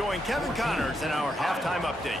join Kevin Connors in our halftime update.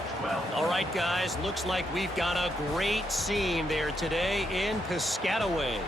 All right, guys, looks like we've got a great scene there today in Piscataway.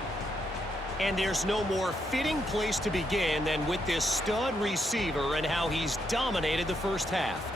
And there's no more fitting place to begin than with this stud receiver and how he's dominated the first half.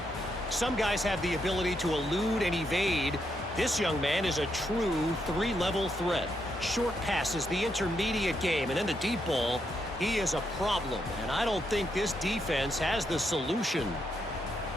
Some guys have the ability to elude and evade. This young man is a true three-level threat. Short passes, the intermediate game, and then the deep ball. He is a problem, and I don't think this defense has the solution.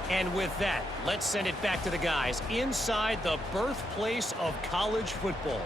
And with that, let's send it back to the guys inside the birthplace of college football.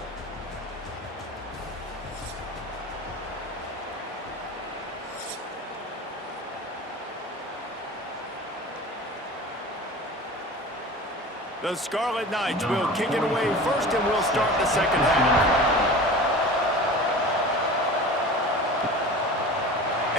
The Scarlet Knights will kick it away first, and we'll start the second half.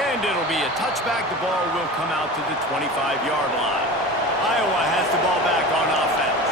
And it'll be a touchback. The ball will come out to the 25-yard line. Iowa has the ball back on offense.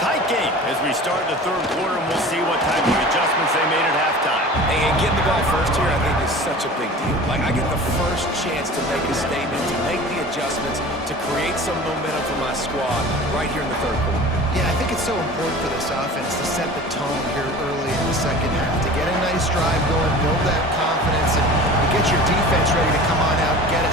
Tight game as we start the third quarter, and we'll see what type of adjustments they made at halftime. Hey, and getting the ball first here, I think, is such a big deal. Like, I get the first chance to make a statement, to make the adjustments, to create some momentum for my squad right here in the third quarter. Yeah, I think it's so important for this offense to set the tone here early in the second half, to get a nice drive going, build that confidence, and get your defense ready to come on out, get a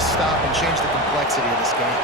stop, and change the complexity of this game.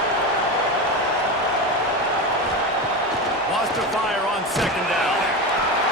Wants to fire on second down.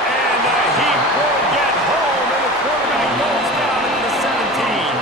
And he will get home, and the quarterback goes down into the 17.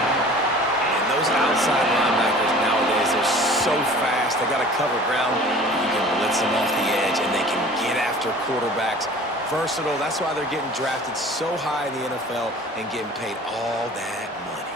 And those outside linebackers nowadays, they're so fast. They got to cover ground. You can blitz them off the edge, and they can get after quarterbacks. Versatile. That's why they're getting drafted so high in the NFL and getting paid all that money.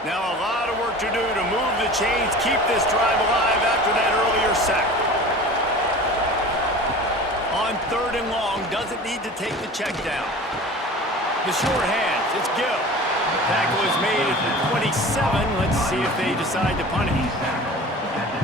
Now a lot of work to do to move the chains, keep this drive alive after that earlier sack. On third and long, doesn't need to take the check down. The short hands, it's Gill. Tackle is made at the 27. Let's see if they decide to punt it.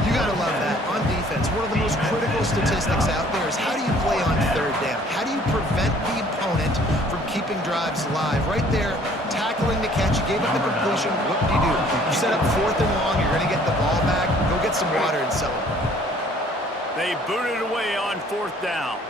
You got to love that. On defense, one of the most critical statistics out there is how do you play on third down? How do you prevent the opponent from keeping drives alive? Right there, tackling the catch, you gave up the completion, what do? You set up fourth and long, you're going to get the ball back, go get some water and celebrate. They booted away on fourth down.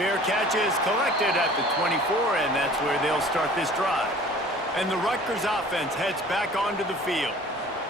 Fair catch is collected at the 24, and that's where they'll start this drive. And the Rutgers offense heads back onto the field.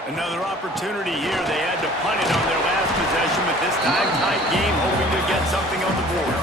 Another opportunity here. They had to punt it on their last possession, but this time, tight game, hoping to get something on the board.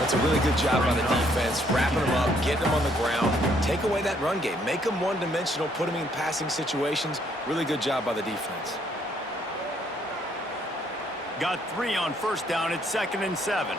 That's a really good job by the defense, wrapping them up, getting them on the ground, take away that run game, make them one-dimensional, put them in passing situations. Really good job by the defense. Got 3 on first down. It's 2nd and 7.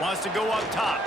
Wants to go up top.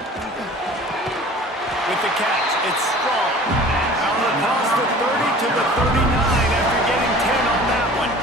With the catch, it's strong. Out across the 30 to the 39 after getting 10 on that one.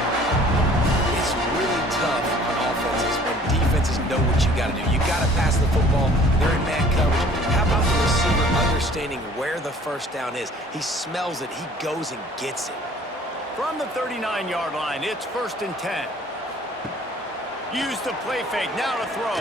It's really tough on offenses when defenses know what you got to do. You got to pass the football. They're in man coverage. How about the receiver understanding where the first down is? He smells it. He goes and gets it. From the 39-yard line, it's 1st and 10. Use the play fake. Now to throw.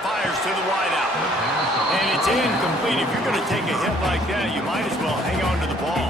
Fires to the wideout. And it's incomplete. If you're going to take a hit like that, you might as well hang on to the ball.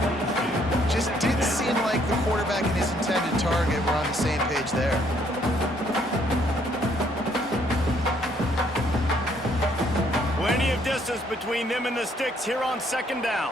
Just didn't seem like the quarterback and his intended target were on the same page there. Plenty of distance between them and the sticks here on 2nd down.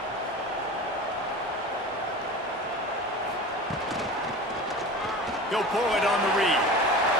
He'll pull it on the read.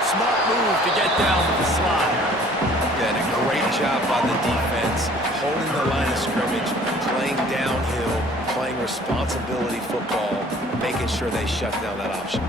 Smart move to get down to the slot. Yeah, and a great job by the defense, holding the line of scrimmage, playing downhill, playing responsibility football, making sure they shut down that option.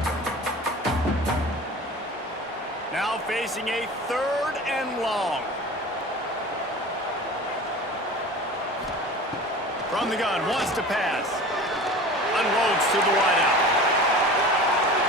Now facing a 3rd and long. From the gun, wants to pass. Unloads to the wideout.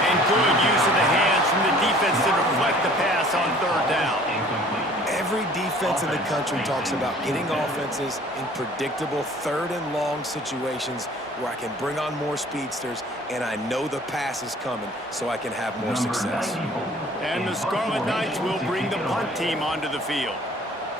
And good use of the hands from the defense to deflect the pass on 3rd down. Every defense in the country talks about getting offenses in predictable 3rd and long situations where I can bring on more speedsters and I know the pass is coming so I can have more success. And the Scarlet Knights will bring the punt team onto the field.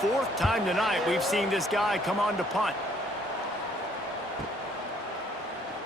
fourth time tonight we've seen this guy come on to punt.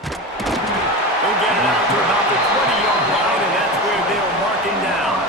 He'll get it out to about the 20-yard line, and that's where they'll mark him down.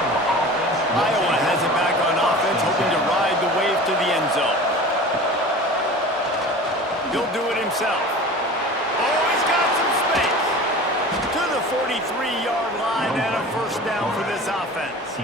Iowa has it back on offense, hoping to ride the wave to the end zone. He'll do it himself. Oh, he's got some space. To the 43-yard line and a first down for this offense.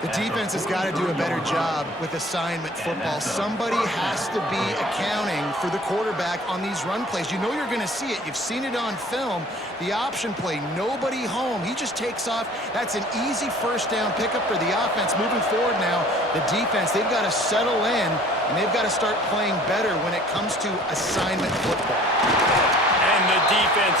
The defense has got to do a better job with assignment football. Somebody has to be accounting for the quarterback on these run plays. You know you're going to see it. You've seen it on film. The option play, nobody home. He just takes off. That's an easy first down pickup for the offense. Moving forward now, the defense, they've got to settle in, and they've got to start playing better when it comes to assignment football. And the defense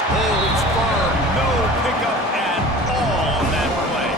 holds firm. No pickup at all on that play.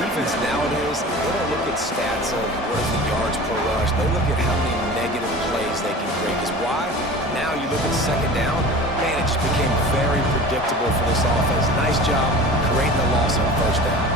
Defense nowadays, they don't look at stats of what is the yards per rush. They look at how many negative plays they can create. Because why? Now you look at second down, man, it just became very predictable for this offense. Nice job creating the loss on first down.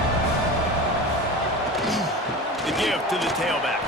The give to the tailback.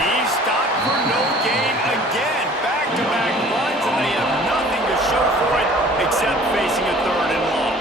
He's stopped for no gain again. Back-to-back runs, and they have nothing to show for it except facing a third and long.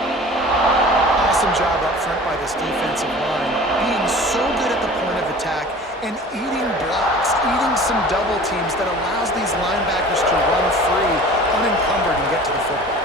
Awesome job up front by this defensive line, being so good at the point of attack and eating blocks, eating some double teams that allows these linebackers to run free, unencumbered, and get to the football.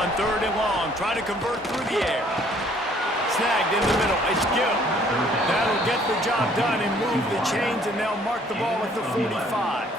On third and long, try to convert through the air. Snagged in the middle, it's Gill. That'll get the job done and move the chains, and they'll mark the ball at the 45.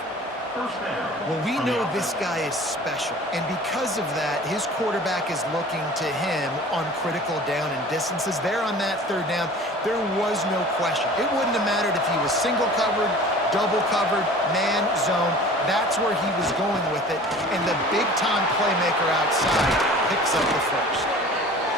Well, we know this guy is special, and because of that, his quarterback is looking to him on critical down and distances. There on that third down, there was no question. It wouldn't have mattered if he was single covered, double covered, man, zone. That's where he was going with it, and the big-time playmaker outside picks up the first.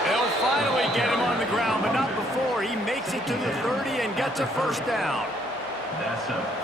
They'll finally get him on the ground, but not before. He makes it to the 30 and gets a first down.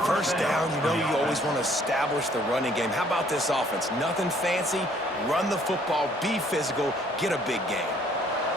First down, you know you always want to establish the running game. How about this offense? Nothing fancy. Run the football, be physical, get a big gain.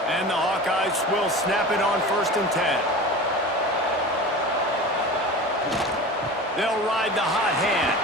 And the Hawkeyes will snap it on 1st and 10. They'll ride the hot hand.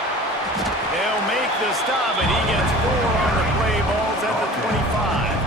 They'll make the stop, and he gets 4 on the play balls at the 25.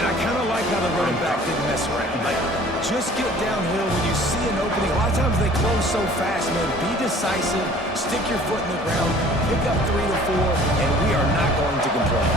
And I kind of like how the running back didn't mess around. Like, just get downhill when you see an opening. A lot of times they close so fast, man. Be decisive, stick your foot in the ground, pick up 3 to 4, and we are not going to complain.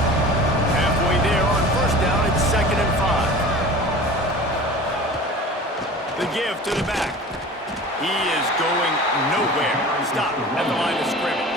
Halfway there on first down, it's 2nd and 5. The give to the back. He is going nowhere. Stop at the line of scrimmage.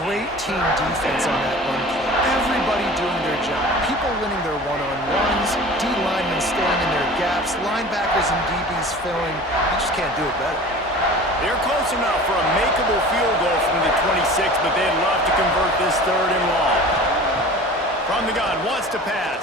Great team defense on that run play. Everybody doing their job. People winning their one-on-ones, D-linemen staying in their gaps, linebackers and DBs filling. You just can't do it better. They're close enough for a makeable field goal from the 26, but they'd love to convert this 3rd and long. From the gun, wants to pass.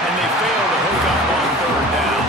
And they fail to hook up on 3rd down.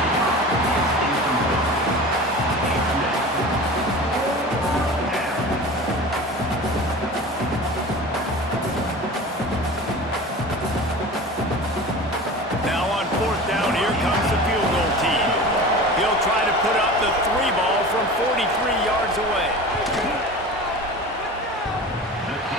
Try to put up the 3 ball from 43 yards away.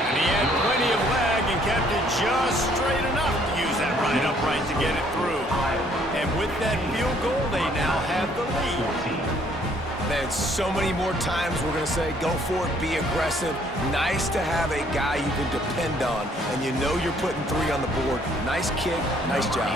And he had plenty of leg and kept it just straight enough to use that right upright to get it through. And with that field goal, they now have the lead. Man, so many more times we're going to say, go for it, be aggressive. Nice to have a guy you can depend on, and you know you're putting 3 on the board. Nice kick, nice job.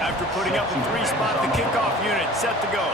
After putting up a 3-spot, the kickoff unit set to go.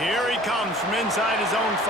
Here he comes from inside his own 5.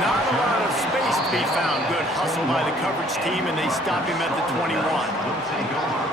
Not a lot of space to be found. Good hustle by the coverage team, and they stop him at the 21.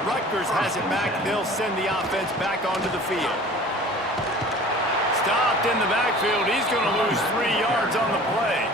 Rutgers has it back. They'll send the offense back onto the field. Stopped in the backfield. He's going to lose 3 yards on the play.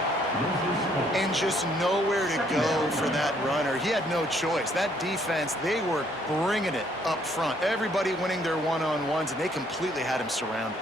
And just nowhere to go for that runner. He had no choice. That defense, they were bringing it up front. Everybody winning their one-on-ones, and they completely had him surrounded.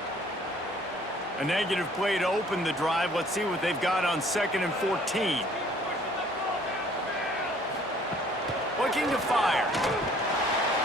A negative play to open the drive. Let's see what they've got on 2nd and 14. What looking to fire.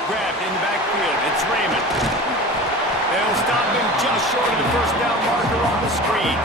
Grabbed in the backfield. It's Raymond. They'll stop him just short of the first down marker on the screen.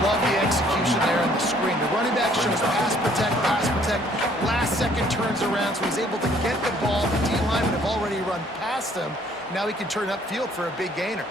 Love the execution there on the screen. The running back shows pass protect, pass protect. Last second turns around, so he's able to get the ball. The D-linemen have already run past him. Now he can turn upfield for a big gainer.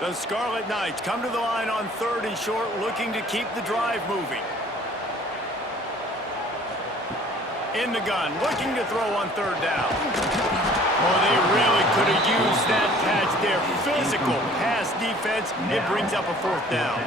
The Scarlet Knights come to the line on 3rd and short, looking to keep the drive moving. In the gun, looking to throw on 3rd down. Oh, they really could have used that catch there. Physical pass defense. It brings up a 4th down.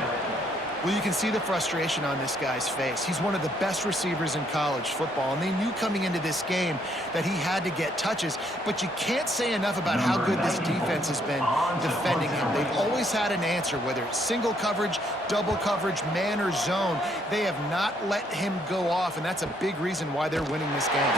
Well, you can see the frustration on this guy's face. He's one of the best receivers in college football, and they knew coming into this game that he had to get touches, but you can't say enough about how good this defense has been defending him. They've always had an answer, whether it's single coverage, double coverage, man or zone. They have not let him go off, and that's a big reason why they're winning this game.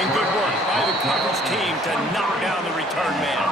And good work by the coverage team to knock down the return man.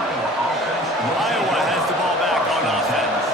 Iowa has the ball back on offense.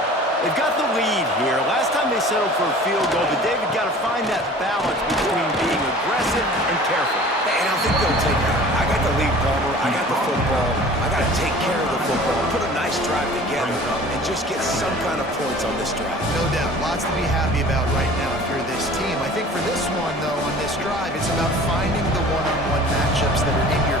They've got the lead here. Last time they settled for a field goal, but David got to find that balance between being aggressive and careful. And I think they'll take that. I got the lead, Palmer. I got the football. I got to take care of the football, put a nice drive together, and just get some kind of points on this drive. No doubt. Lots to be happy about right now if you're this team. I think for this one, though, on this drive, it's about finding the one-on-one matchups that are in your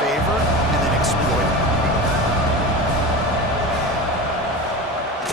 favor and then exploiting them.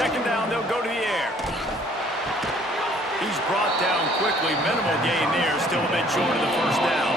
2nd down, they'll go to the air. He's brought down quickly. Minimal gain there. Still a bit short of the 1st down.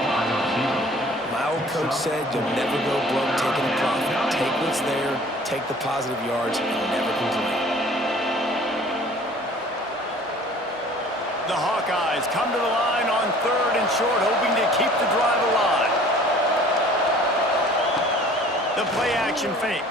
My old coach said you'll never go broke taking a profit. Take what's there, take the positive yards, and never complain. The Hawkeyes come to the line on 3rd and short, hoping to keep the drive alive. The play-action fake.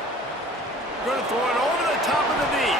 Going to throw it over the top of the knee.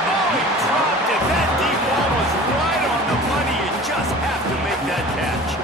Oh, he dropped it. That deep ball was right on the money. You just have to make that catch.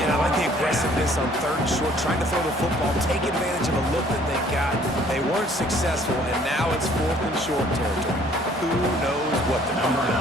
And I like the aggressiveness on 3rd and short, trying to throw the football, take advantage of a look that they got. They weren't successful, and now it's 4th and short territory. Who knows what they're going to do.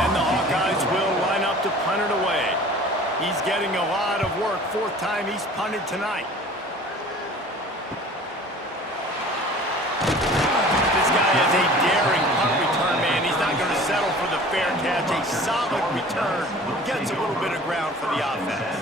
And the Hawkeyes will line up to punt it away. He's getting a lot of work. 4th time he's punted tonight. Is a daring punt return man. He's not going to settle for the fair catch. A solid return. Gets a little bit of ground for the offense.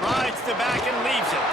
Rides the back and leaves it.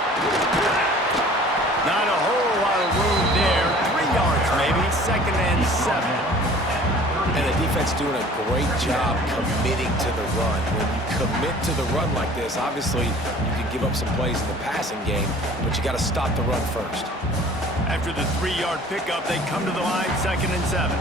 Not a whole lot of room there. 3 yards maybe. 2nd and 7. And the defense doing a great job committing to the run. When you commit to the run like this, obviously you can give up some plays in the passing game, but you got to stop the run first. After the 3-yard pickup, they come to the line, 2nd and 7.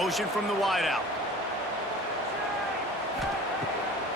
Motion from the wideout.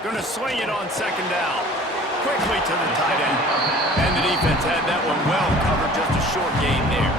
Going to swing it on 2nd down. Quickly to the tight end. And the defense had that one well covered, just a short gain there.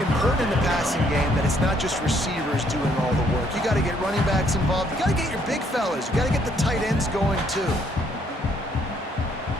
Important in the passing game that it's not just receivers doing all the work. You got to get running backs involved. You got to get your big fellas. You got to get the tight ends going too.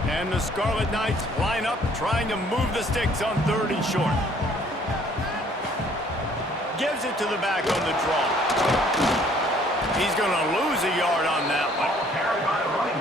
And the Scarlet Knights line up, trying to move the sticks on 3rd and short. Gives it to the back on the draw. He's going to lose a yard on that one.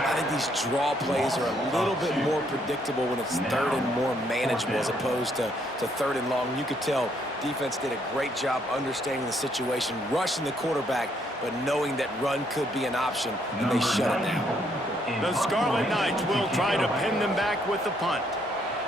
I think these draw plays are a little bit more predictable when it's 3rd and more manageable as opposed to 3rd and long. You could tell defense did a great job understanding the situation, rushing the quarterback, but knowing that run could be an option, and they shut it down. The Scarlet Knights will try to pin them back with the punt.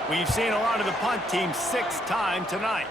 We've seen a lot of the punt team 6th time tonight.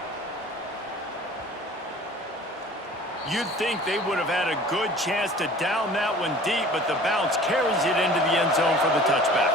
You'd think they would have had a good chance to down that one deep, but the bounce carries it into the end zone for the touchback.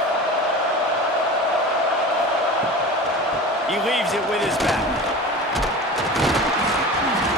He leaves it with his back.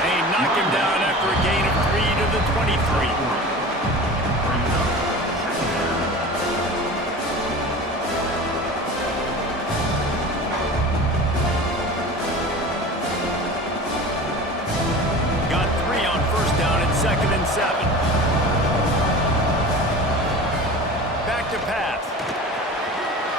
And he knocked him down after a gain of 3 to the 23. Got 3 on 1st down and 2nd and 7. Back to pass.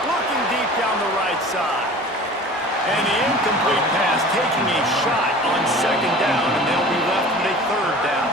Looking deep down the right side. And the incomplete pass taking a shot on 2nd down, and they'll be left with a 3rd down.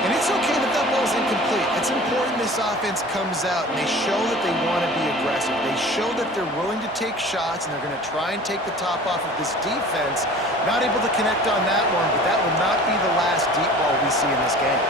And it's it's okay that that ball's incomplete. It's important this offense comes out and they show that they want to be aggressive. They show that they're willing to take shots and they're going to try and take the top off of this defense. Not able to connect on that one, but that will not be the last deep ball we see in this game.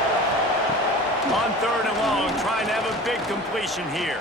On 3rd and long, trying to have a big completion here.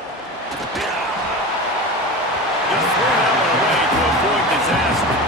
Just threw that one away to avoid disaster.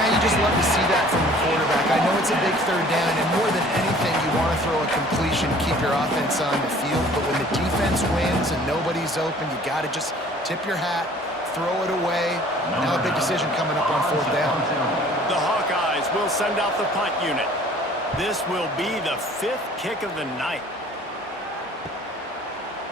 You just love to see that from the quarterback. I know it's a big 3rd down, and more than anything, you want to throw a completion, keep your offense on the field. But when the defense wins and nobody's open, you got to just tip your hat, throw it away. Now a big decision coming up on 4th down. The Hawkeyes will send out the punt unit. This will be the 5th kick of the night.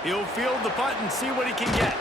He'll field the punt and see what he can get.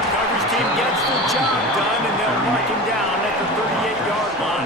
Coverage team gets the job done, and they'll mark him down at the 38-yard line.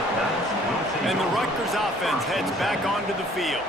And the Rutgers offense heads back onto the field.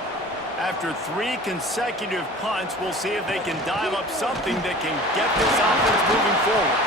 After 3 consecutive punts, we'll see if they can dial up something that can get this offense moving forward.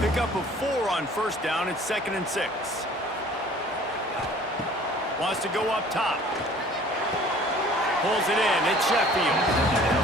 Pick up a 4 on 1st down. It's 2nd and 6. Wants to go up top. Pulls it in. It's Sheffield.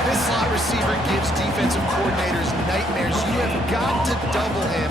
This slot receiver gives defensive coordinators nightmares. You have got to double him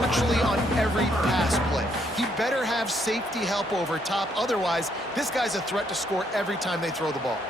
virtually on every pass play. He better have safety help over top. Otherwise, this guy's a threat to score every time they throw the ball.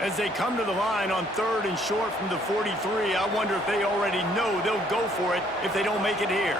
As they come to the line on 3rd and short from the 43, I wonder if they already know they'll go for it if they don't make it here.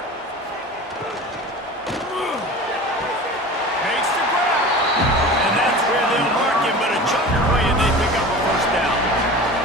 Makes the grab. And that's where they'll mark him, but a chunk play and they pick up a 1st down.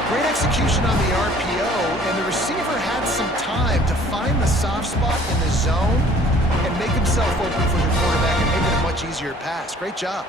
Great execution on the RPO, and the receiver had some time to find the soft spot in the zone and make himself open for the quarterback and make it a much easier pass. Great job.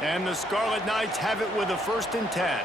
And the Scarlet Knights have it with a 1st and 10.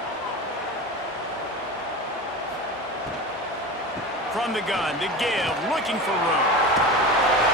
From the gun to give, looking for room.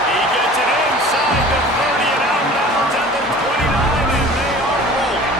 He gets it inside the 30 and out of bounds at the 29, and they are rolling.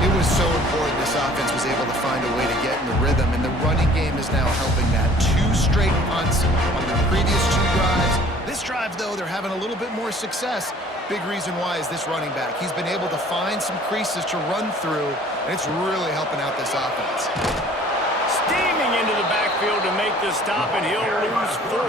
It was so important this offense was able to find a way to get in the rhythm, and the running game is now helping that. 2 straight punts on the previous 2 drives. This drive, though, they're having a little bit more success. Big reason why is this running back. He's been able to find some creases to run through, and it's really helping out this offense. Steaming into the backfield to make the stop, and he'll lose 4.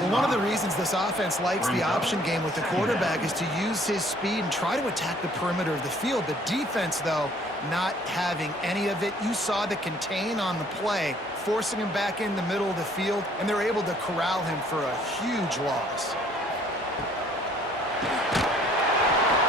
Well, one of the reasons this offense likes the option game with the quarterback is to use his speed and try to attack the perimeter of the field. The defense, though, not having any of it. You saw the contain on the play, forcing him back in the middle of the field, and they're able to corral him for a huge loss.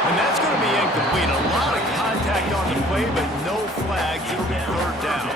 And that's going to be incomplete. A lot of contact on the play, but no flags. It'll be 3rd down.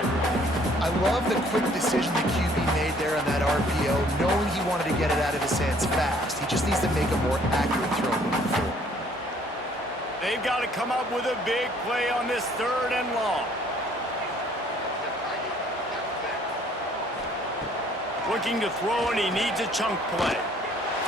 I love the quick decision the QB made there on that RPO, knowing he wanted to get it out of his hands fast. He just needs to make a more accurate throw moving forward. They've got to come up with a big play on this 3rd and long. Looking to throw, and he needs a chunk play.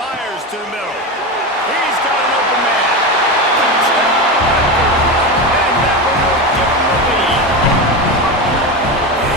Fires to the middle. He's got an open man. Touchdown, and that one will give him the lead.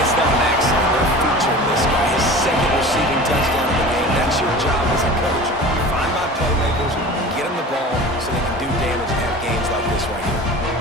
It's not an accident. They're featuring this guy. His 2nd receiving touchdown of the game. That's your job as a coach. Find my playmakers, get them the ball so they can do damage and have games like this right here.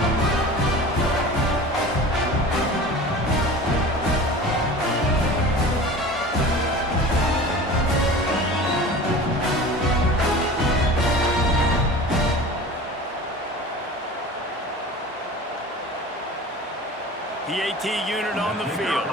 PAT unit on the field.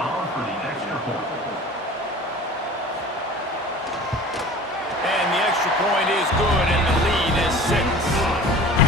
And the extra point is good, and the lead is 6.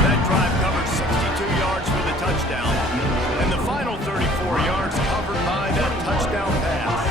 That drive covered 62 yards for the touchdown, and the final 34 yards covered by that touchdown pass.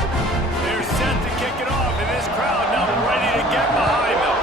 They're set to kick it off, and this crowd now ready to get behind them.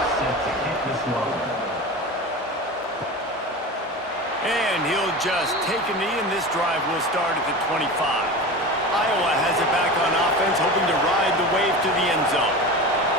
And he'll just take a knee, and this drive will start at the 25. Iowa has it back on offense, hoping to ride the wave to the end zone.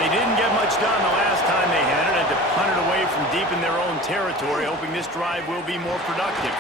They didn't get much done the last time they had it, had to punt it away from deep in their own territory, hoping this drive will be more productive.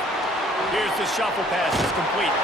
Here's the shuffle pass. It's complete.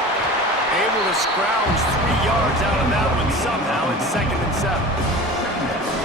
Able to scrounge 3 yards out of that one somehow. It's 2nd and 7.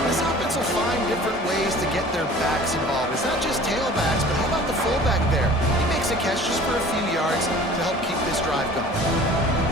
This offense will find different ways to get their backs involved. It's not just tailbacks, but how about the fullback there? He makes a catch just for a few yards to help keep this drive going.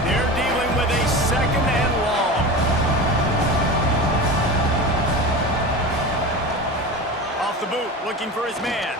They're dealing with a 2nd and long. Off the boot, looking for his man.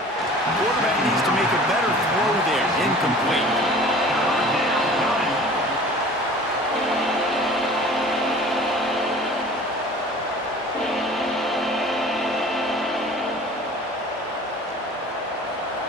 Quarterback needs to make a better throw there. Incomplete.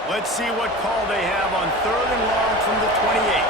Let's see what call they have on 3rd and long from the 28.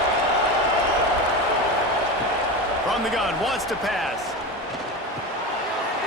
From the gun, wants to pass.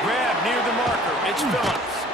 Grab near the marker. It's Phillips.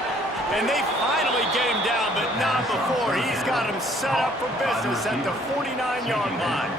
And they finally get him down, but not before. He's got him set up for business at the 49-yard line.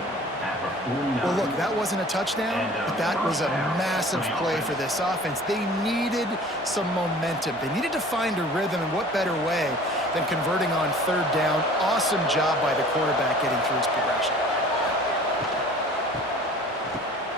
Well, look, that wasn't a touchdown, but that was a massive play for this offense. They needed some momentum. They needed to find a rhythm, and what better way than converting on 3rd down. Awesome job by the quarterback getting through his progression.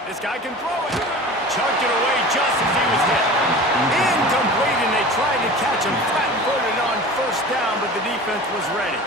This guy can throw it. Chucked it away just as he was hit. Incomplete, and they tried to catch him flat-footed on 1st down, but the defense was ready.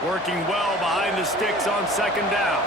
Working well behind the sticks on 2nd down.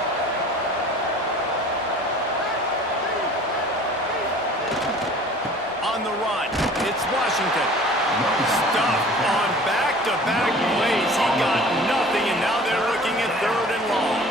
On the run, it's Washington. Stuffed on back-to-back plays. He got nothing, and now they're looking at 3rd and long.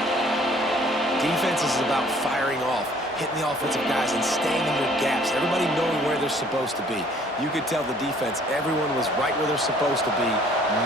Defense is about firing off, hitting the offensive guys and staying in their gaps. Everybody knowing where they're supposed to be. You could tell the defense, everyone was right where they're supposed to be,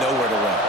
nowhere to run.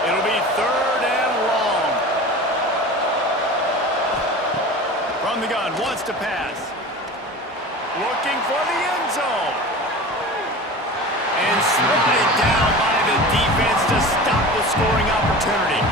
It'll be 3rd and long. From the gun, wants to pass. Looking for the end zone. And swatted down by the defense to stop the scoring opportunity.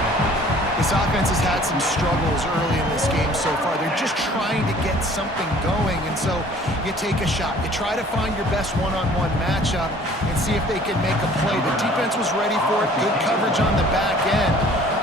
This offense has had some struggles early in this game so far. They're just trying to get something going, and so you take a shot. You try to find your best one-on-one matchup and see if they can make a play. The defense was ready for it. Good coverage on the back end.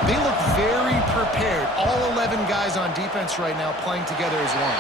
They look very prepared. All 11 guys on defense right now playing together as one.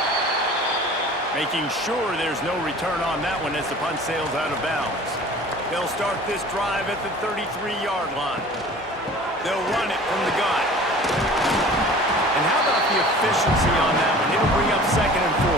Making sure there's no return on that one as the punt sails out of bounds. They'll start this drive at the 33-yard line. They'll run it from the gun. And how about the efficiency on that one? It'll bring up 2nd and 4.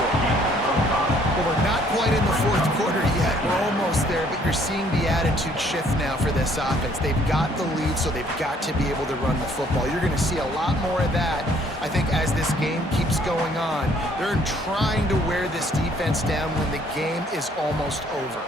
Well, we're not quite in the 4th quarter yet. We're almost there, but you're seeing the attitude shift now for this offense. They've got the lead, so they've got to be able to run the football. You're going to see a lot more of that, I think, as this game keeps going on. They're trying to wear this defense down when the game is almost over.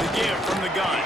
The give from the gun.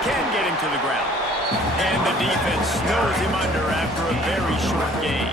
Can get him to the ground. And the defense snows him under after a very short gain.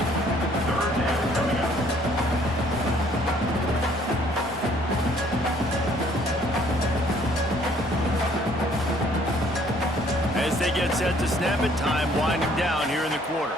As they get set to snap it, time winding down here in the quarter.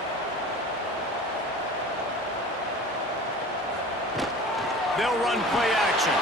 They'll run play action.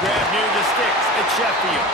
Grab near the sticks at Sheffield.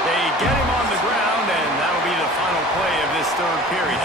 They get him on the ground, and that'll be the final play of this 3rd period.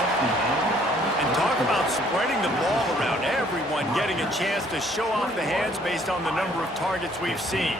And talk about spreading the ball around. Everyone getting a chance to show off the hands based on the number of targets we've seen.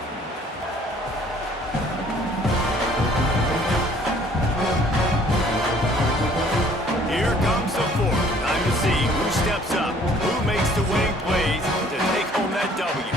Here comes the 4th. Time to see who steps up, who makes the winning plays to take home that W.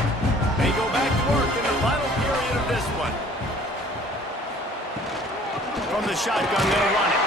They go back to work in the final period of this one. From the shotgun, they'll run it.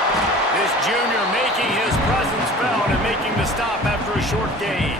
This junior making his presence felt and making the stop after a short gain.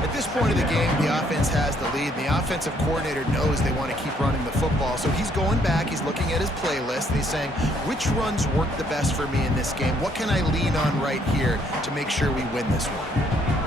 At this point of the game, the offense has the lead, and the offensive coordinator knows they want to keep running the football. So he's going back, he's looking at his playlist, and he's saying, which runs work the best for me in this game? What can I lean on right here to make sure we win this one?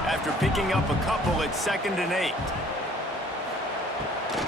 After picking up a couple at 2nd and 8.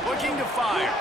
Looking to fire.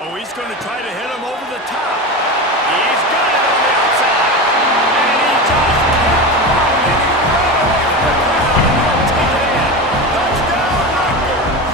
Oh, he's going to try to hit him over the top. He's got it on the outside. And he just kept throwing, and he ran away from the ground, and he'll take it in. Touchdown, Rutgers.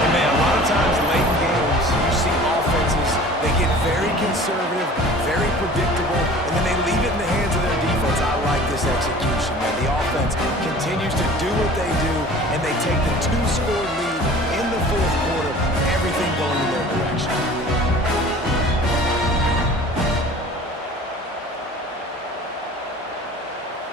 And man, a lot of times late in games, you see offenses, they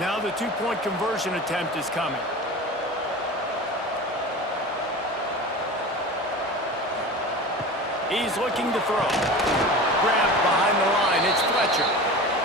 Now the two-point conversion attempt is coming. He's looking to throw. Grabbed behind the line, it's Fletcher.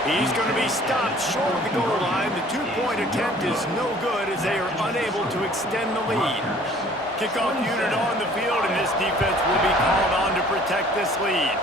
He's going to be stopped short of the goal line. The two-point attempt is no good as they are unable to extend the lead. Kickoff unit on the field, and this defense will be called on to protect this lead.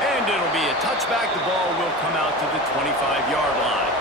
And it'll be a touchback. The ball will come out to the 25-yard line.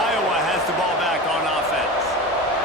Iowa has the ball back on offense.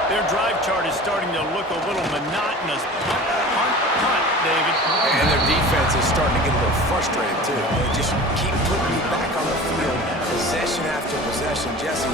Their drive chart is starting to look a little monotonous. Punt, David. And their defense is starting to get a little frustrated, too. They just keep putting me back on the field, possession after possession. Jesse,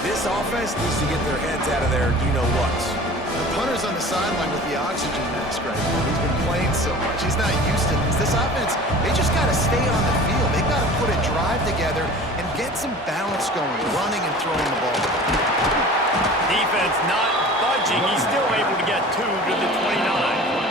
this offense needs to get their heads out of their you-know-whats. The punter's on the sideline with the oxygen mask right now. He's been playing so much. He's not used to this. This offense, they just got to stay on the field. They've got to put a drive together and get some balance going, running and throwing the ball. Defense not budging. He's still able to get 2 to the 29.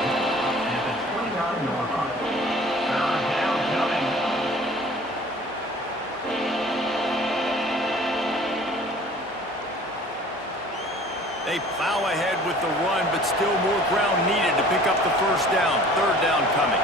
They plow ahead with the run, but still more ground needed to pick up the first down. Third down coming.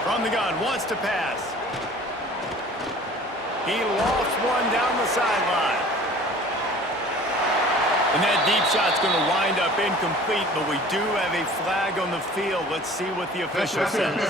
From the gun, wants to pass. He lofts one down the sideline. And that deep shot's going to wind up incomplete, but we do have a flag on the field. Let's see what the official says.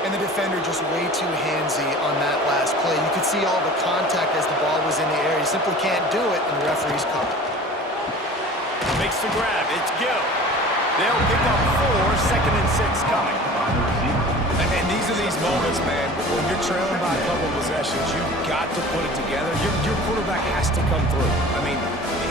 And the defender just way too handsy on that last play. You could see all the contact as the ball was in the air. He simply can't do it, and the referee's caught it. Makes the grab. It's Gill. They'll pick up 4, 2nd and 6 coming. And these are these moments, man, when you're trailing by a couple possessions, you've got to put it together. Your quarterback has to come through. I mean,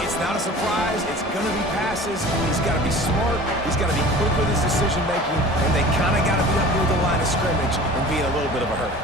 it's not a surprise. It's going to be passes. He's got to be smart. He's got to be quick with his decision-making, and they kind of got to be up near the line of scrimmage and be in a little bit of a hurry.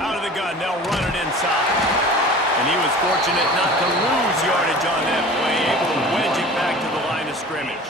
Out of the gun, they'll run it inside. And he was fortunate not to lose yardage on that play, able to wedge it back to the line of scrimmage.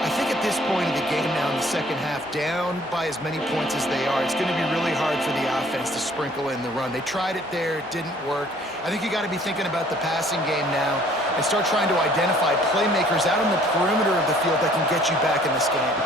I think at this point of the game now in the second half, down by as many points as they are, it's going to be really hard for the offense to sprinkle in the run. They tried it there. It didn't work. I think you got to be thinking about the passing game now and start trying to identify playmakers out on the perimeter of the field that can get you back in this game.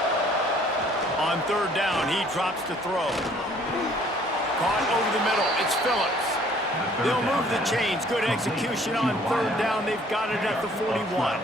On third down, he drops to throw. Caught over the middle. It's Phillips. They'll move the chains. Good execution on third down. They've got it at the 41.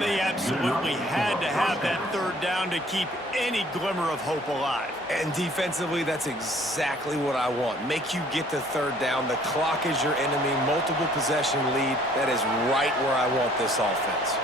They absolutely had to have that third down to keep any glimmer of hope alive. And defensively, that's exactly what I want. Make you get the third down. The clock is your enemy. Multiple possession lead. That is right where I want this offense.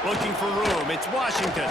Looking for room. It's Washington.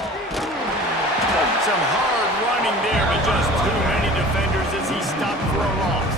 Some hard running there, but just too many defenders as he stopped for a loss.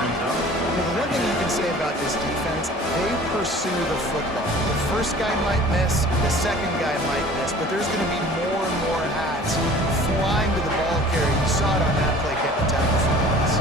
Well, the one thing you can say about this defense, they pursue the football. The first guy might miss, the second guy might miss, but there's going to be more and more hats flying to the ball carrier. You saw it on that play getting the tackle for once.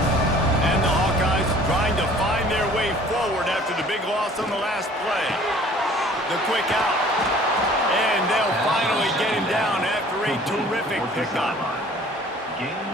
And the Hawkeyes trying to find their way forward after the big loss on the last play. The quick out. And they'll finally get him down after a terrific pickup.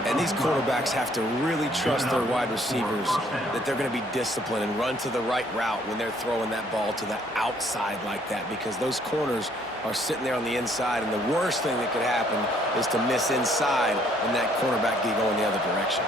And these quarterbacks have to really trust their wide receivers that they're going to be disciplined and run to the right route when they're throwing that ball to the outside like that, because those corners are sitting there on the inside, and the worst thing that could happen is to miss inside and that cornerback be going the other direction.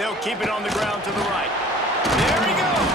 They'll keep it on the ground to the right. There he goes.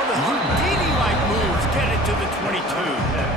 On the Houdini-like moves, get it to the 22.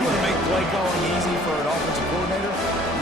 You want to make play calling easy for an offensive coordinator?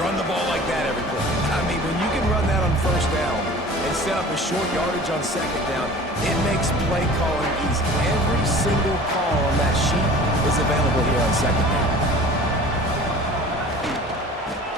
Run the ball like that every play. I mean, when you can run that on first down and set up a short yardage on second down, it makes play calling easy. Every single call on that sheet is available here on second down.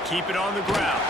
Keep it on the ground.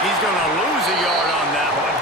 He's going to lose a yard on that one.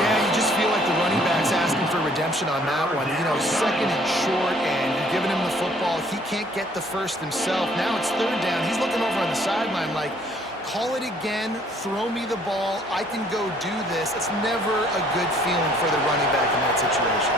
Yeah, you just feel like the running back's asking for redemption on that one. You know, second and short, and you're giving him the football. He can't get the first himself. Now it's third down. He's looking over on the sideline like, call it again, throw me the ball, I can go do this. It's never a good feeling for the running back in that situation.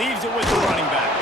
Leaves it with the running back.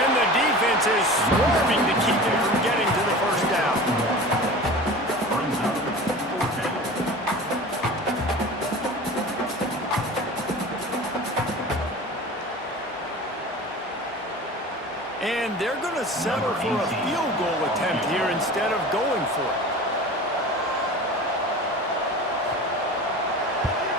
And the defense is swarming to keep him from getting to the first down. And they're going to settle for a field goal attempt here instead of going for it.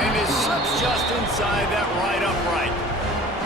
And it slips just inside that right upright.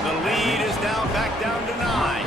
The lead is now back down to 9.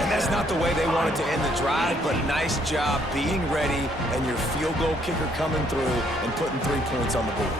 And that's not the way they wanted to end the drive, but nice job being ready and your field goal kicker coming through and putting 3 points on the board.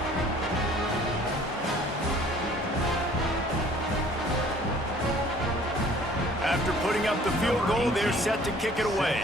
After putting up the field goal, they're set to kick it away.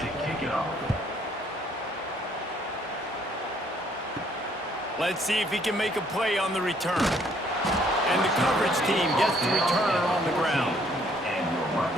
Let's see if he can make a play on the return. And the coverage team gets the returner on the ground.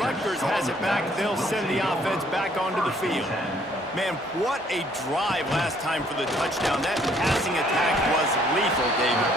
Rutgers has it back. They'll send the offense back onto the field. Man, what a drive last time for the touchdown. That passing attack was lethal, David.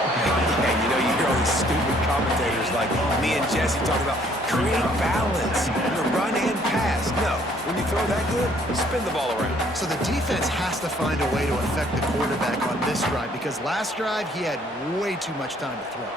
And you know, you hear all these stupid commentators like me and Jesse talking about create balance in the run and pass. No, when you throw that good, spin the ball around. So the defense has to find a way to affect the quarterback on this drive because last drive he had way too much time to throw.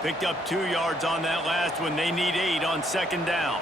Picked up 2 yards on that last one. They need 8 on second down.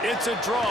It's a draw.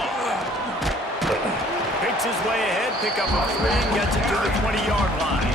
Picks his way ahead, pick up a 3, and gets it to the 20-yard line.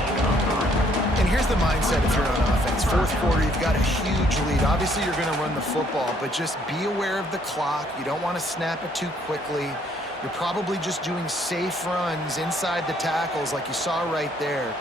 And here's the mindset if you're on offense. Fourth quarter, you've got a huge lead. Obviously, you're going to run the football, but just be aware of the clock. You don't want to snap it too quickly. You're probably just doing safe runs inside the tackles like you saw right there.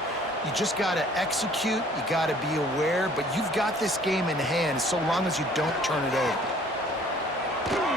You just got to execute. You got to be aware, but you've got this game in hand so long as you don't turn it over.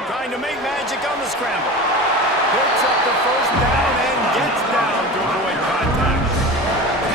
Trying to make magic on the scramble. Picks up the first down and gets down to avoid contact.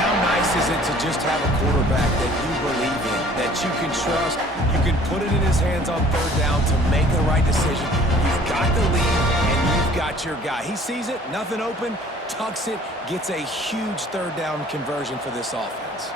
How nice is it to just have a quarterback that you believe in, that you can trust, you can put it in his hands on third down to make the right decision. You've got the lead, and you've got your guy. He sees it, nothing open, tucks it, gets a huge third down conversion for this offense.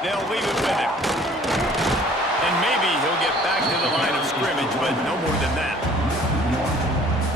They'll leave it with him. And maybe he'll get back to the line of scrimmage, but no more than that.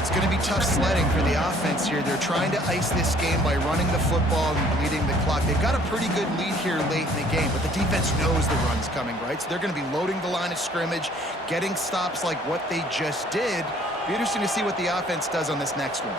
It's going to be tough sledding for the offense here. They're trying to ice this game by running the football and bleeding the clock. They've got a pretty good lead here late in the game, but the defense knows the run's coming, right? So they're going to be loading the line of scrimmage, getting stops like what they just did. Be interesting to see what the offense does on this next one.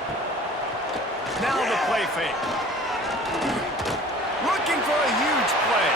Now the play fake. Looking for a huge play.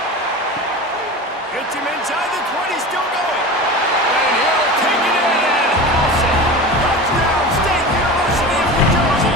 Hits him inside the 20, still going. And he'll take it in and house it. Touchdown, State University of New Jersey.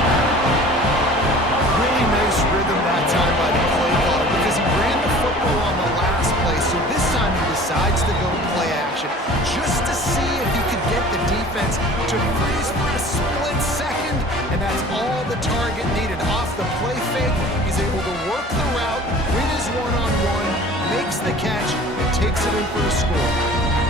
Really nice rhythm that time by the play caller because he ran the football on the last play. So this time he decides to go play action just to see if he could get the defense to freeze for a split second. And that's all the target needed. Off the play fake, he's able to work the route, win his one-on-one, makes the catch, and takes it in for a score.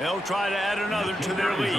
They'll try to add another to their lead.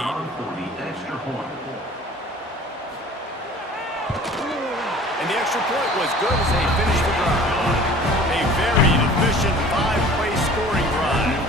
And the extra point was good as they finished the drive. A very efficient 5-play scoring drive.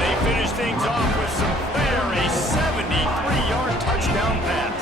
They finished things off with some flair, a 73-yard touchdown pass.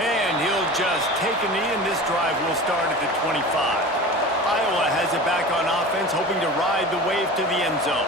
And he'll just take a knee, and this drive will start at the 25. Iowa has it back on offense, hoping to ride the wave to the end zone.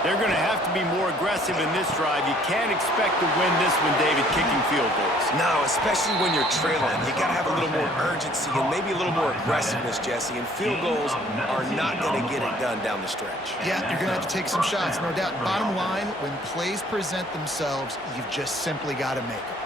They're going to have to be more aggressive in this drive. You can't expect to win this one, David, kicking field goals. No, especially when you're trailing. You got to have a little more urgency and maybe a little more aggressiveness, Jesse. And field goals are not going to get it done down the stretch. Yeah, you're going to have to take some shots, no doubt. Bottom line, when plays present themselves, you've just simply got to make them.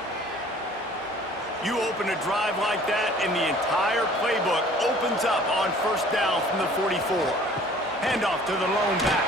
You open a drive like that, and the entire playbook opens up on first down from the 44. Handoff to the lone back.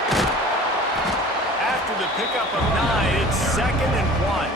After the pickup of 9, it's 2nd and 1.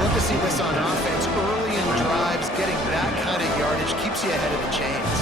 Look to see this on offense. Early in drives, getting that kind of yardage keeps you ahead of the chains.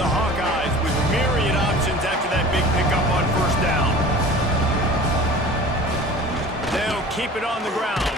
The Hawkeyes with myriad options after that big pickup on first down. They'll keep it on the ground.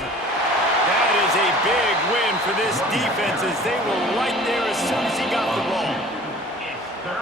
That is a big win for this defense as they were right there as soon as he got the ball.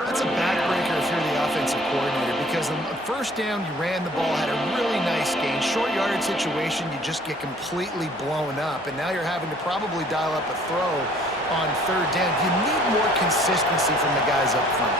That's a backbreaker if you're the offensive coordinator, because the first down you ran the ball, had a really nice gain. Short yardage situation, you just get completely blown up, and now you're having to probably dial up a throw on third down. You need more consistency from the guys up front.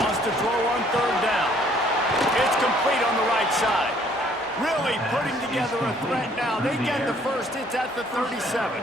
Wants to throw on third down. It's complete on the right side. Really putting together a threat now. They get the first. It's at the 37.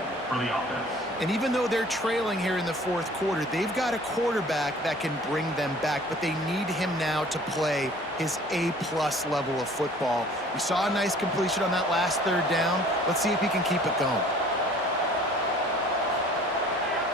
And even though they're trailing here in the fourth quarter, they've got a quarterback that can bring them back, but they need him now to play his A-plus level of football. We saw a nice completion on that last third down. Let's see if he can keep it going.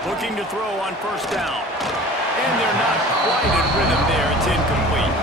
Looking to throw on first down. And they're not quite in rhythm there. It's incomplete.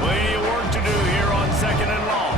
Plenty of work to do here on second and long.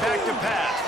Back to pass.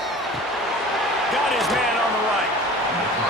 Got his man on the right.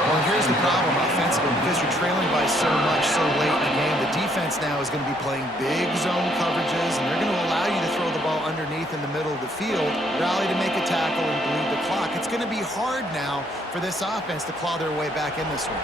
Well, here's the problem offensively, because you're trailing by so much so late in the game. The defense now is going to be playing big zone coverages, and they're going to allow you to throw the ball underneath in the middle of the field, rally to make a tackle, and bleed the clock. It's going to be hard now for this offense to claw their way back in this one.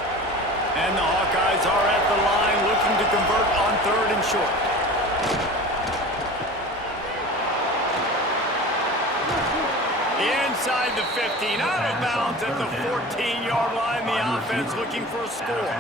And the Hawkeyes are at the line looking to convert on third and short. Inside the 15, out of bounds at the 14-yard line. The offense looking for a score.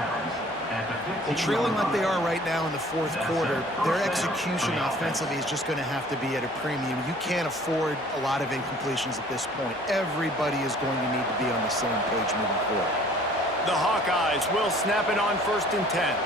Well, trailing like they are right now in the fourth quarter, their execution offensively is just going to have to be at a premium. You can't afford a lot of incompletions at this point. Everybody is going to need to be on the same page moving forward. The Hawkeyes will snap it on first and 10.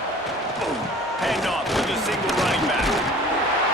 Handoff with a single running back.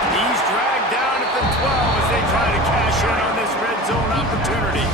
He's dragged down at the 12 as they try to cash in on this red zone opportunity.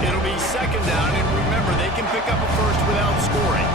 It'll be second down, and remember, they can pick up a first without scoring.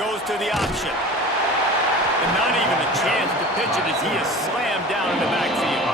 Goes to the option. And not even a chance to pitch it as he is slammed down in the backfield.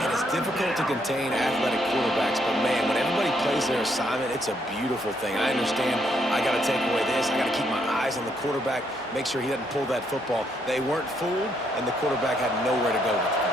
And it's difficult to contain athletic quarterbacks, but man, when everybody plays their assignment, it's a beautiful thing. I understand I got to take away this. I got to keep my eyes on the quarterback, make sure he doesn't pull that football. They weren't fooled, and the quarterback had nowhere to go with it.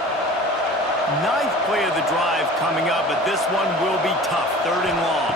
Ninth play of the drive coming up, but this one will be tough. Third and long.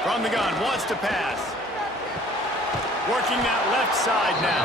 From the gun, wants to pass. Working that left side now.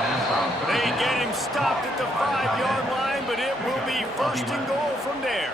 They get him stopped at the 5-yard line, but it will be first and goal from there.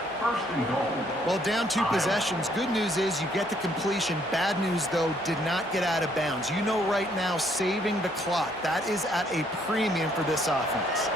Well, down 2 possessions. Good news is you get the completion. Bad news, though, did not get out of bounds. You know right now, saving the clock, that is at a premium for this offense.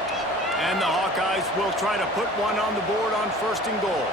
And the Hawkeyes will try to put one on the board on first and goal.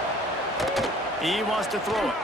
He wants to throw it.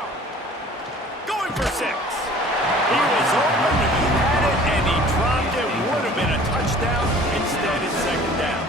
Going for 6. He was open, he had it, and he dropped it. Would have been a touchdown. Instead, it's second down.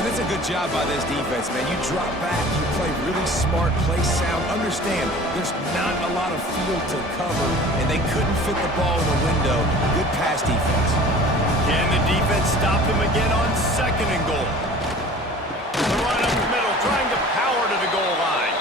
And it's a good job by this defense, man. You drop back, you play really smart, play sound. Understand, there's not a lot of field to cover, and they couldn't fit the ball in the window. Good pass defense. Can the defense stop them again on second and goal? The run up the middle, trying to power to the goal line.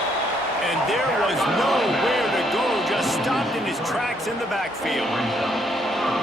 And there was nowhere to go, just stopped in his tracks in the backfield.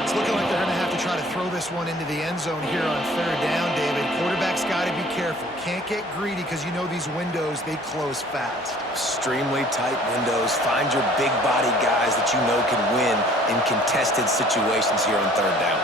It's looking like they're going to have to try to throw this one into the end zone here on third down, David. Quarterback's got to be careful. Can't get greedy because you know these windows, they close fast. Extremely tight windows. Find your big body guys that you know can win in contested situations here on third down.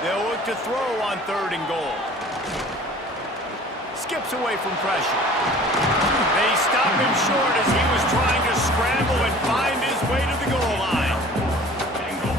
They'll look to throw on third and goal. Skips away from pressure. They stop him short as he was trying to scramble and find his way to the goal line.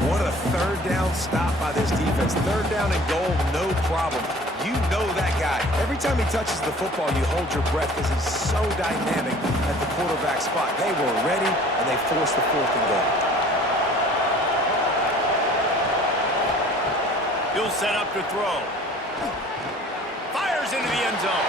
What a third down stop by this defense. Third down and goal, no problem. You know that guy guy. Every time he touches the football, you hold your breath because he's so dynamic at the quarterback spot. They were ready, and they forced the 4th and goal. He'll set up to throw. Fires into the end zone.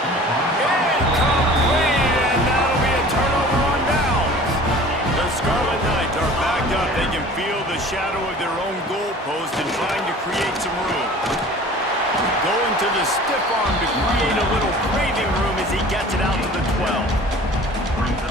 Incomplete, and that'll be a turnover on downs. The Scarlet Knights are backed up. They can feel the shadow of their own goalpost and trying to create some room. Going to the stiff arm to create a little breathing room as he gets it out to the 12.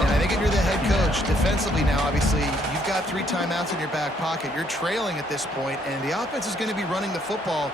And I think if you're the head coach, defensively now, obviously, you've got 3 timeouts in your back pocket. You're trailing at this point, and the offense is going to be running the football,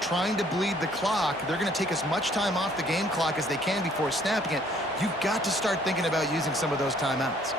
trying to bleed the clock. They're going to take as much time off the game clock as they can before snapping it. You've got to start thinking about using some of those timeouts.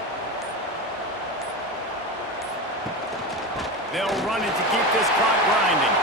They'll run it to keep this clock grinding.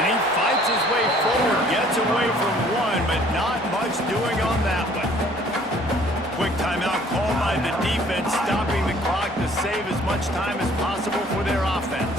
And he fights his way forward, gets away from one, but not much doing on that one. Quick timeout called by the defense, stopping the clock to save as much time as possible for their offense.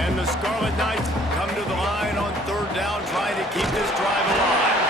And the Scarlet Knights come to the line on 3rd down, trying to keep this drive alive.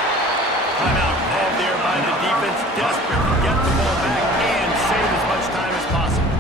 Timeout called there by the defense, desperate to get the ball back and save as much time as possible.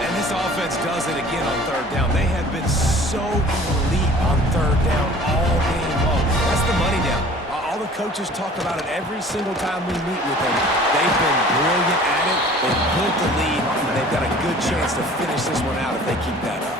And this offense does it again on 3rd down. They have been so elite on 3rd down all game long. That's the money now. All the coaches talk about it every single time we meet with them. They've been brilliant at it. They've built the lead, and they've got a good chance to finish this one out if they keep that up.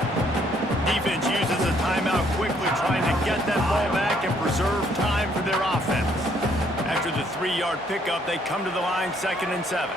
Defense uses a timeout quickly, trying to get that ball back and preserve time for their offense. After the 3-yard pickup, they come to the line 2nd and 7.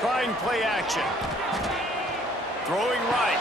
Trying play action. Throwing right.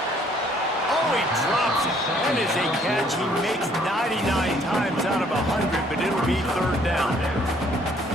Oh, he drops it. That is a catch he makes 99 times out of 100, but it'll be 3rd down.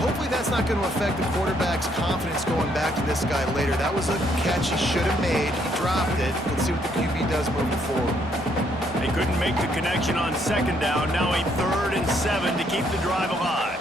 Hopefully that's not going to affect the quarterback's confidence going back to this guy later. That was a catch he should have made. He dropped it. Let's see what the QB does moving forward. They couldn't make the connection on 2nd down. Now a 3rd and 7 to keep the drive alive.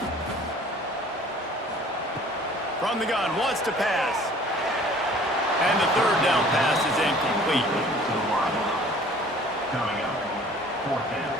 From the gun, wants to pass. And the 3rd down pass is incomplete. Coming up, 4th down.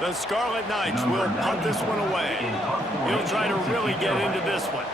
The Scarlet Knights will punt this one away. He'll try to really get into this one.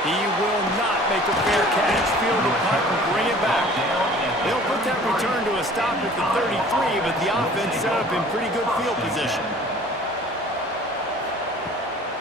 He will not make a fair catch. Field the punt and bring it back. They'll put that return to a stop at the 33, but the offense set up in pretty good field position.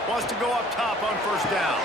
Wants to go up top on 1st down.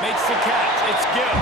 Makes the catch. It's Gill.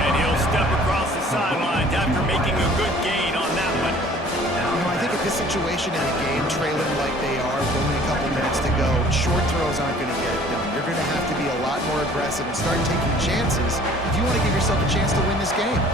And he'll step across the sidelines after making a good gain on that one. You know, I think at this situation in the game, trailing like they are, with only a couple minutes to go, short throws aren't going to get it done. You're going to have to be a lot more aggressive and start taking chances if you want to give yourself a chance to win this game.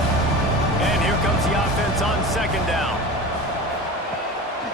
And here comes the offense on 2nd down.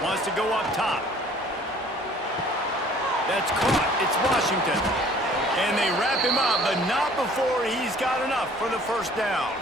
Wants to go up top. That's caught. It's Washington. And they wrap him up, but not before he's got enough for the 1st down.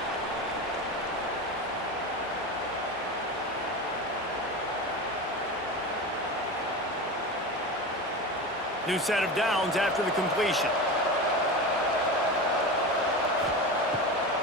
New set of downs after the completion.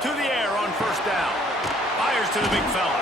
To the air on 1st down. Fires to the big fella.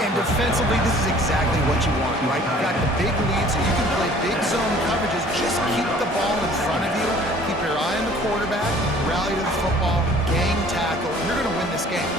And defensively, this is exactly what you want, right? You've got the big lead, so you can play big zone coverages. Just keep the ball in front of you. Keep your eye on the quarterback. Rally to the football. Gang tackle. You're going to win this game.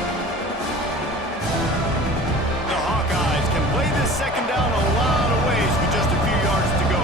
The Hawkeyes can play this 2nd down a lot of ways with just a few yards to go.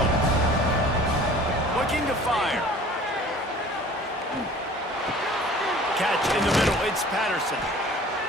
Looking to fire. Catch in the middle. It's Patterson.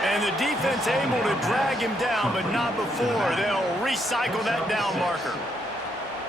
And the defense able to drag him down, but not before. They'll recycle that down marker.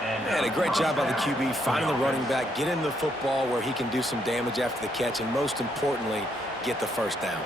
And a great job by the QB, finding the running back, getting the football where he can do some damage after the catch, and most importantly, get the 1st down.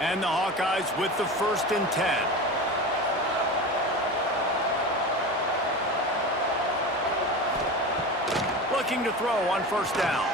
And the Hawkeyes with the 1st and 10. Looking to throw on 1st down.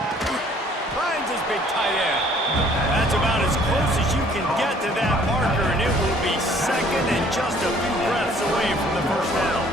Finds his big tight end. That's about as close as you can get to that marker, and it will be 2nd and just a few breaths away from the 1st down.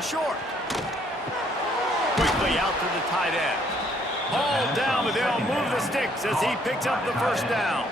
going short. Quickly out to the tight end. Ball down, but they'll move the sticks as he picks up the first down.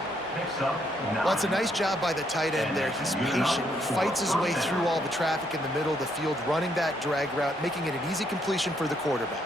Well, it's a nice job by the tight end there. He's patient. He fights his way through all the traffic in the middle of the field, running that drag route, making it an easy completion for the quarterback.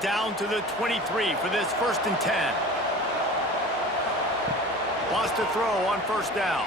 Down to the 23 for this 1st and 10. Wants to throw on first down.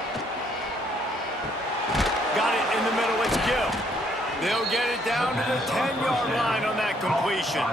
Got it in the middle, it's Gill. They'll get it down to the 10-yard line on that completion.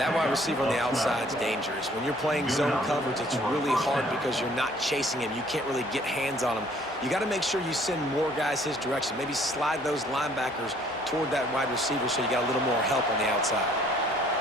That wide receiver on the outside is dangerous. When you're playing zone coverage, it's really hard because you're not chasing him. You can't really get hands on him. You got to make sure you send more guys his direction. Maybe slide those linebackers toward that wide receiver so you got a little more help on the outside.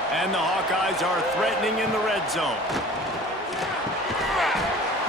And the Hawkeyes are threatening in the red zone.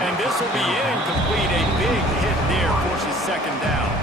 And this will be incomplete. A big hit there forces 2nd down.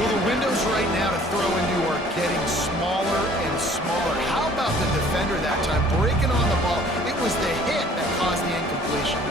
Well, the windows right now to throw into are getting smaller and smaller. How about the defender that time breaking on the ball? It was the hit that caused the incompletion.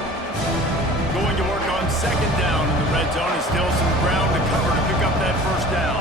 Going to work on 2nd down in the red zone, and still some ground to cover to pick up that first down.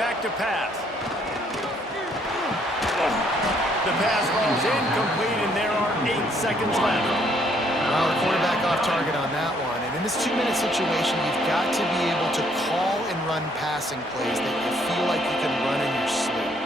Back to pass. The pass falls incomplete, and there are 8 seconds left. Well, the quarterback off target on that one. And in this 2-minute situation, you've got to be able to call and run passing plays that you feel like you can run in your sleep.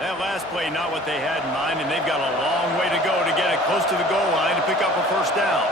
That last play, not what they had in mind, and they've got a long way to go to get it close to the goal line to pick up a first down.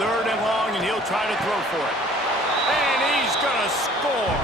3rd and long, and he'll try to throw for it. And he's going to score.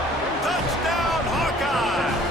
Touchdown, Hawkeye!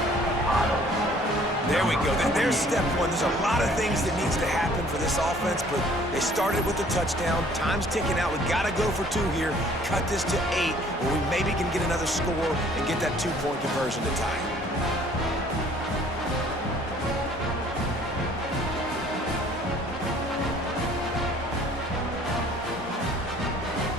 There we go. There's step one. There's a lot of things that needs to happen for this offense, but they started with the touchdown. Time's ticking out. We got to go for 2 here. Cut this to 8, where we maybe can get another score and get that 2-point conversion to tie it.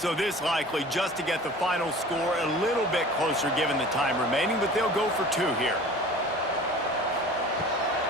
So this likely just to get the final score a little bit closer given the time remaining, but they'll go for 2 here.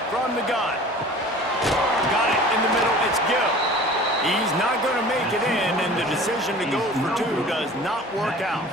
From the gun. Got it in the middle, it's Gill. He's not going to make it in, and the decision to go for 2 does not work out.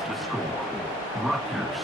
Rutgers,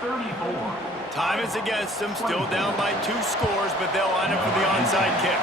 34. Time is against them, still down by 2 scores, but they'll line up for the onside kick.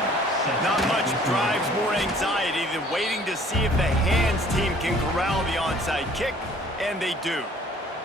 Not much drives more anxiety than waiting to see if the hands team can corral the onside kick, and they do.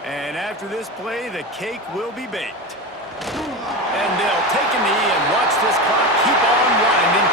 And after this play, the cake will be baked. And they'll take a knee and watch this clock keep on winding